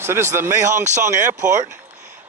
So this is the Mae Hong Son Airport,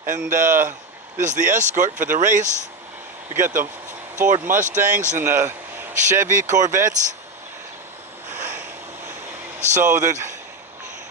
and this is the escort for the race. We got the Ford Mustangs and the Chevy Corvettes. So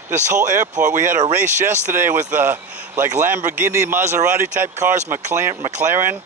this whole airport, we had a race yesterday with like Lamborghini, Maserati type cars, McLaren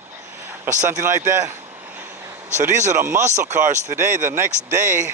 or something like that. So these are the muscle cars today. The next day,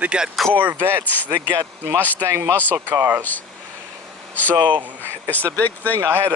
they got Corvettes, they got Mustang muscle cars. So it's a big thing. I had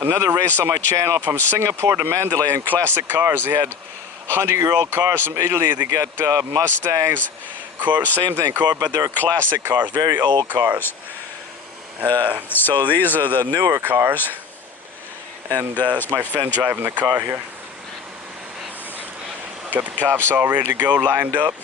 another race on my channel from Singapore to Mandalay in classic cars. They had 100-year-old cars from Italy. They got Mustangs, same thing, but they're classic cars, very old cars. So these are the newer cars, and it's my friend driving the car here. Got the cops all ready to go, lined up.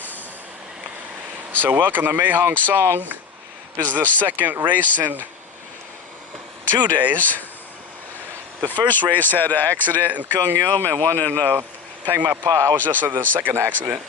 So welcome to Mae Hong Son. This is the second race in 2 days. The first race had an accident in Kung Yum and one in Pang Ma Pa. I was just at the second accident.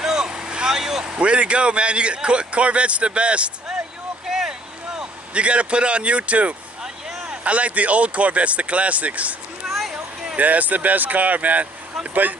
Hello, how are you? Way to go, man. You get Corvette's the best. Hey, you okay? You know. You got to put it on YouTube. Yeah. I like the old Corvettes, the classics. Tonight, okay. Yeah, it's the best car, man. But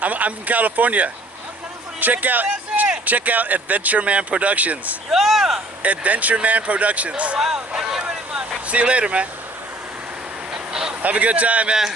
I'm from California. Check out Adventureman Productions. Yeah. Adventureman Productions. Oh, wow. Thank you very much. See you later, man. Have a good time, man.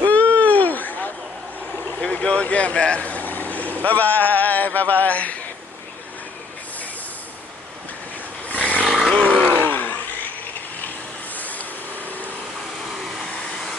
Woo! Here we go again, man. Bye-bye. Bye-bye.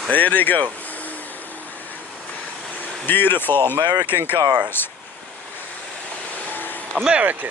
There they go. Beautiful American cars. American.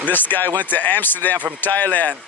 And this guy went to Amsterdam from Thailand.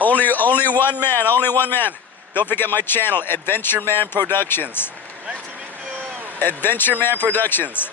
Only one man. Don't forget my channel, Adventureman Productions. Nice to meet you. Adventureman Productions.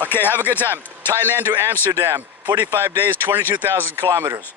Okay, have a good time. Thailand to Amsterdam, 45 days, 22,000 kilometers.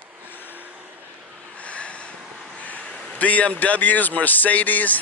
BMWs, Mercedes.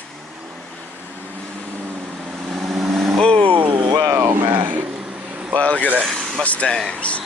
Oh, wow, man. Wow, look at that. Mustangs.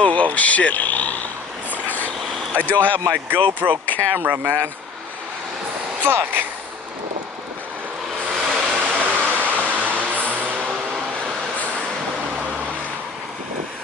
Oh, shit. I don't have my GoPro camera, man. Fuck.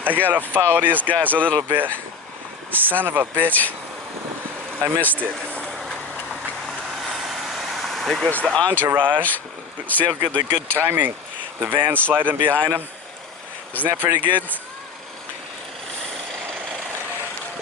I gotta follow these guys a little bit. Son of a bitch. I missed it. Here goes the entourage. See how good the good timing. The van sliding behind them. Isn't that pretty good?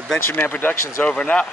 Adventureman Productions over now.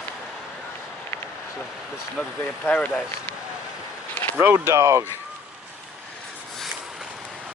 So this is another day in paradise. Road Dog.